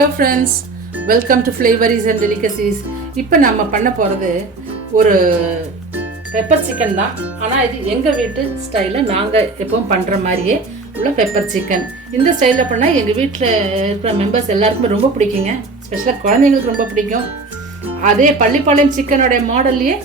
Hello friends, welcome to Flavors and Delicacies. இப்போ நம்ம பண்ண போகிறது ஒரு பெப்பர் சிக்கன் தான். ஆனால் இது எங்கள் வீட்டு ஸ்டைலில் நாங்கள் எப்பவும் பண்ணுற மாதிரியே உள்ள பெப்பர் சிக்கன். இந்த ஸ்டைலில் பண்ணால் எங்கள் வீட்டில் இருக்கிற மெம்பர்ஸ் எல்லாருக்குமே ரொம்ப பிடிக்குங்க. ஸ்பெஷலாக குழந்தைங்களுக்கு ரொம்ப பிடிக்கும். அதே பள்ளிப்பாளையம் சிக்கனோடைய மாடல்லையே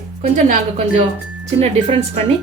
நாங்கள் கொஞ்சம் சின்ன டிஃப்ரென்ஸ் பண்ணி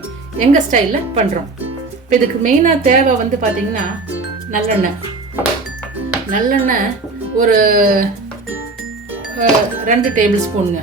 எங்கள் ஸ்டைலில் பண்ணுறோம். இப்போ இதுக்கு மெயினாக தேவை வந்து பார்த்திங்கன்னா நல்லெண்ணெய் ஒரு 2 டேபிள் ஸ்பூனுங்க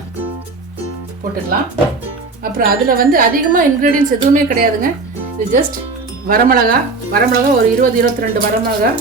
போட்டுக்கலாம். அப்புறம் அதில் வந்து அதிகமாக இன்க்ரீடியன்ஸ் எதுவுமே கிடையாதுங்க. இது ஜஸ்ட் வரமிளகா ஒரு 20-22 வரமிளகா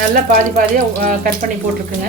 நல்லா பாதியாக கட் பண்ணி போட்டிருக்குங்க.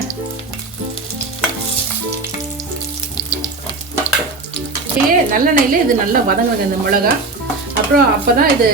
நல்லெண்ணெயிலே இது நல்லா வதங்குங்க இந்த மிளகா. அப்புறம் அப்போ தான் இது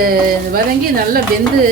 வதங்கி நல்லா வெந்து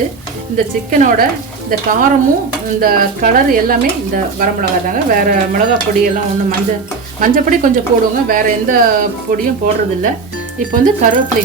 இந்த சிக்கனோட இந்த காரமும் இந்த கலர் எல்லாமே இந்த வரமிளகா தாங்க. வேறு மிளகா பொடியெல்லாம் ஒன்றும் மஞ்சப்பொடி கொஞ்சம் போடுவோங்க, வேறு எந்த பொடியும் போடுறதில்ல. இப்போ வந்து கருவேப்பிலை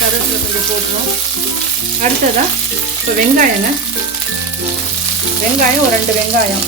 கொஞ்சம் போட்டுருவோம். அடுத்ததாக இப்போ வெங்காயம் ஒரு 2 வெங்காயம்,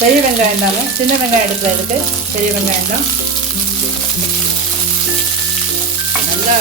பெரிய வெங்காயம் தாங்க. சின்ன வெங்காயம் எடுக்கிறதுக்கு பெரிய வெங்காயம் தான். நல்லா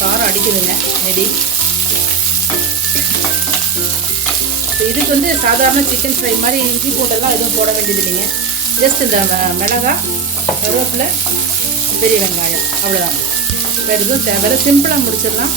காரம் அடிக்குதுங்க நெடி. இதுக்கு வந்து சாதாரண சிக்கன் ஃப்ரை மாதிரி இஞ்சி பூண்டெல்லாம் எதுவும் போட வேண்டியது இல்லைங்க. ஜஸ்ட் இந்த மிளகா, கருவேப்பிலை, பெரிய வெங்காயம், அவ்வளோதான். வேறு எதுவும் தேவை, சிம்பிளாக முடிச்சிடலாம்.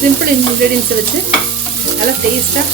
சிம்பிள் இன்க்ரீடியன்ஸை வச்சு நல்லா டேஸ்ட்டாக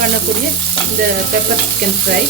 பண்ணக்கூடிய இந்த பெப்பர் சிக்கன் ஃப்ரை.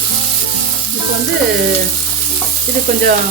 இப்போ வந்து இது கொஞ்சம்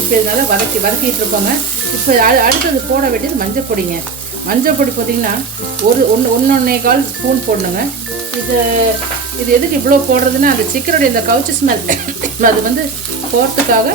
இப்போ இதனால வதக்கிட்டு இருப்போங்க. இப்போ அடுத்தது போட வேண்டியது மஞ்சள் பொடிங்க. மஞ்சள் பொடி பார்த்திங்கன்னா ஒரு 1.25 ஸ்பூன் போடணுங்க. இது எதுக்கு இவ்வளோ போடுறதுன்னா அந்த சிக்கனுடைய இந்த கவுச்சி ஸ்மெல் அது வந்து போகிறதுக்காக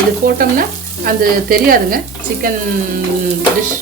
இது போட்டோம்னா அது தெரியாதுங்க. சிக்கன் டிஷ்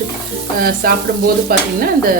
சாப்பிடும்போது பார்த்திங்கன்னா இந்த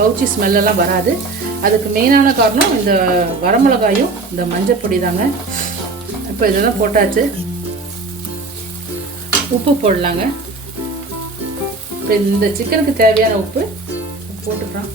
கவுச்சி ஸ்மெல்லெல்லாம் வராது. அதுக்கு மெயினான காரணம் இந்த வரமிளகாயும் இந்த மஞ்சள் பொடி தாங்க. இப்போ இதெல்லாம் போட்டாச்சு. உப்பு போடலாங்க. இப்போ இந்த சிக்கனுக்கு தேவையான உப்பு போட்டுக்கலாம்.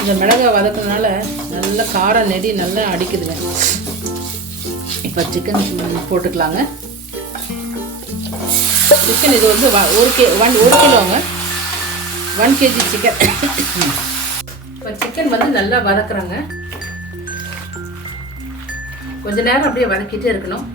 இந்த மிளகாய் வதக்குறதுனால நல்ல காரம் நெடி நல்லா அடிக்குதுங்க. இப்போ சிக்கன் போட்டுக்கலாங்க. சிக்கன் இது வந்து 1 கிலோங்க, 1 kg சிக்கன். இப்போ சிக்கன் வந்து நல்லா வதக்குறாங்க. கொஞ்ச நேரம் அப்படியே வதக்கிட்டே இருக்கணும்.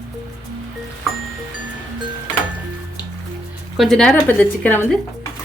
கொஞ்ச நேரம் இப்போ இந்த சிக்கனை வந்து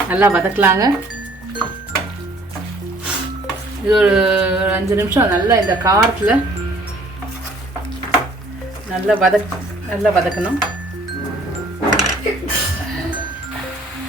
நல்லா வதக்கலாங்க. இது ஒரு 5 நிமிஷம் நல்லா இந்த காரத்தில் நல்லா வதக்கணும்.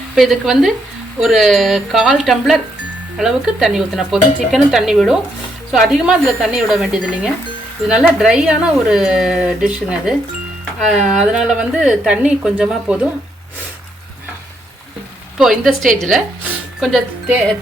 இப்போ இதுக்கு வந்து ஒரு 1/4 டம்ளர் அளவுக்கு தண்ணி ஊற்றினா போதும். சிக்கனும் தண்ணி விடும். ஸோ அதிகமாக இதில் தண்ணி விட வேண்டியது இல்லைங்க. இது நல்லா ட்ரையான ஒரு டிஷ்ஷுங்க அது. அதனால் வந்து தண்ணி கொஞ்சமாக போதும். இப்போது இந்த ஸ்டேஜில் கொஞ்சம்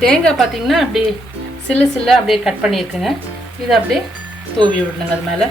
தேங்காய் பார்த்திங்கன்னா அப்படி சில்லு அப்படியே கட் பண்ணியிருக்குங்க. இதை அப்படியே தூவி விடணுங்க அது மேலே.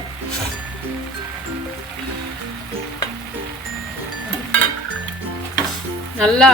நல்லா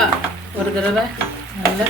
ஒரு தடவை நல்லா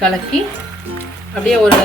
கலக்கி அப்படியே ஒரு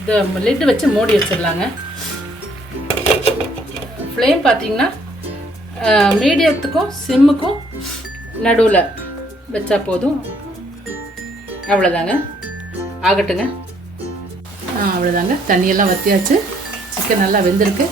இது லிட்டு வச்சு மூடி வச்சிடலாங்க. ஃப்ளேம் பார்த்திங்கன்னா மீடியத்துக்கும் சிம்முக்கும் நடுவில் வச்சா போதும். அவ்வளோதாங்க, ஆகட்டுங்க. அவ்வளோதாங்க, தண்ணியெல்லாம் வற்றியாச்சு. சிக்கன் நல்லா வெந்திருக்கு.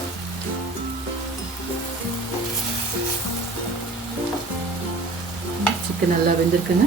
சிக்கன் நல்லா வெந்திருக்குங்க,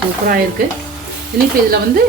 சூப்பராக இருக்குது. இனிப்பு இதில் வந்து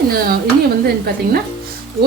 இனி வந்து பார்த்திங்கன்னா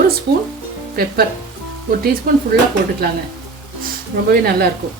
1 ஸ்பூன் பெப்பர், 1 டீஸ்பூன் ஃபுல்லாக போட்டுக்கலாங்க. ரொம்பவே நல்லாயிருக்கும்.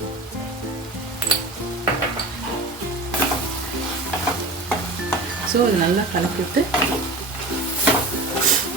ஸோ இது நல்லா கலக்கிவிட்டு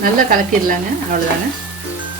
நல்லா கலக்கிடலாங்க. அவ்வளோதாங்க.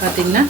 பார்த்திங்கன்னா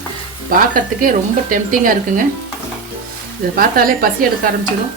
பார்க்கறதுக்கே ரொம்ப டெம்டிங்காக இருக்குங்க. இதை பார்த்தாலே பசி எடுக்க ஆரம்பிச்சிடும்.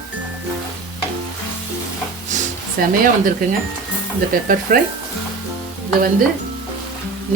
செமையாக வந்திருக்குங்க இந்த பெப்பர் ஃப்ரை. இதை வந்து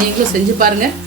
நீங்களும் செஞ்சு பாருங்கள்.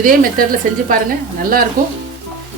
இதே மெத்தடில் செஞ்சு பாருங்கள், நல்லாயிருக்கும்.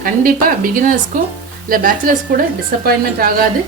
கண்டிப்பாக பிகினர்ஸ்க்கும் இல்லை பேச்சுலர்ஸ் கூட டிசப்பாயின்மெண்ட் ஆகாது.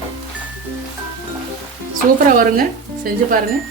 சூப்பராக வருங்க, செஞ்சு பாருங்கள்.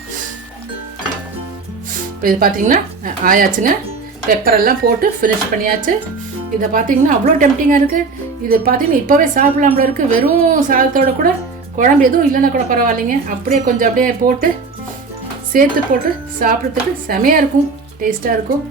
இப்போ இது பார்த்தீங்கன்னா ஆயாச்சுங்க. பெப்பரெல்லாம் போட்டு ஃபினிஷ் பண்ணியாச்சு. இதை பார்த்தீங்கன்னா அவ்வளோ டெம்டிங்காக இருக்குது. இது பார்த்தீங்கன்னா இப்போவே சாப்பிடலாம் போல இருக்குது. வெறும் சாதத்தோட கூட குழம்பு எதுவும் இல்லைன்னா கூட பரவாயில்லைங்க, அப்படியே கொஞ்சம் அப்படியே போட்டு சேர்த்து போட்டு சாப்பிட்றதுக்கு செமையாக இருக்கும், டேஸ்ட்டாக இருக்கும்.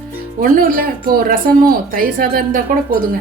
ஒன்றும் இல்லை, இப்போது ரசமோ தயிர் சாதம் இருந்தால் கூட போதுங்க.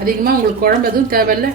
அதிகமாக உங்களுக்கு குழம்பு எதுவும் தேவையில்லை,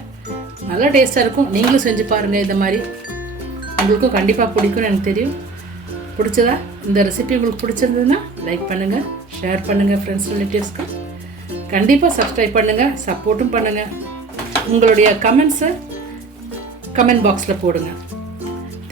நல்லா டேஸ்ட்டாக இருக்கும். நீங்களும் செஞ்சு பாருங்கள். இந்த மாதிரி உங்களுக்கும் கண்டிப்பாக பிடிக்கும்னு எனக்கு தெரியும். பிடிச்சதா? இந்த ரெசிபி உங்களுக்கு பிடிச்சிருந்ததுன்னா லைக் பண்ணுங்கள், ஷேர் பண்ணுங்கள் ஃப்ரெண்ட்ஸ் ரிலேட்டிவ்ஸ்க்கு. கண்டிப்பாக சப்ஸ்கிரைப் பண்ணுங்கள், சப்போர்ட்டும் பண்ணுங்கள். உங்களுடைய கமெண்ட்ஸை கமெண்ட் பாக்ஸில் போடுங்க.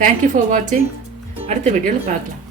தேங்க்யூ ஃபார் வாட்சிங். அடுத்த வீடியோவில் பார்க்கலாம்.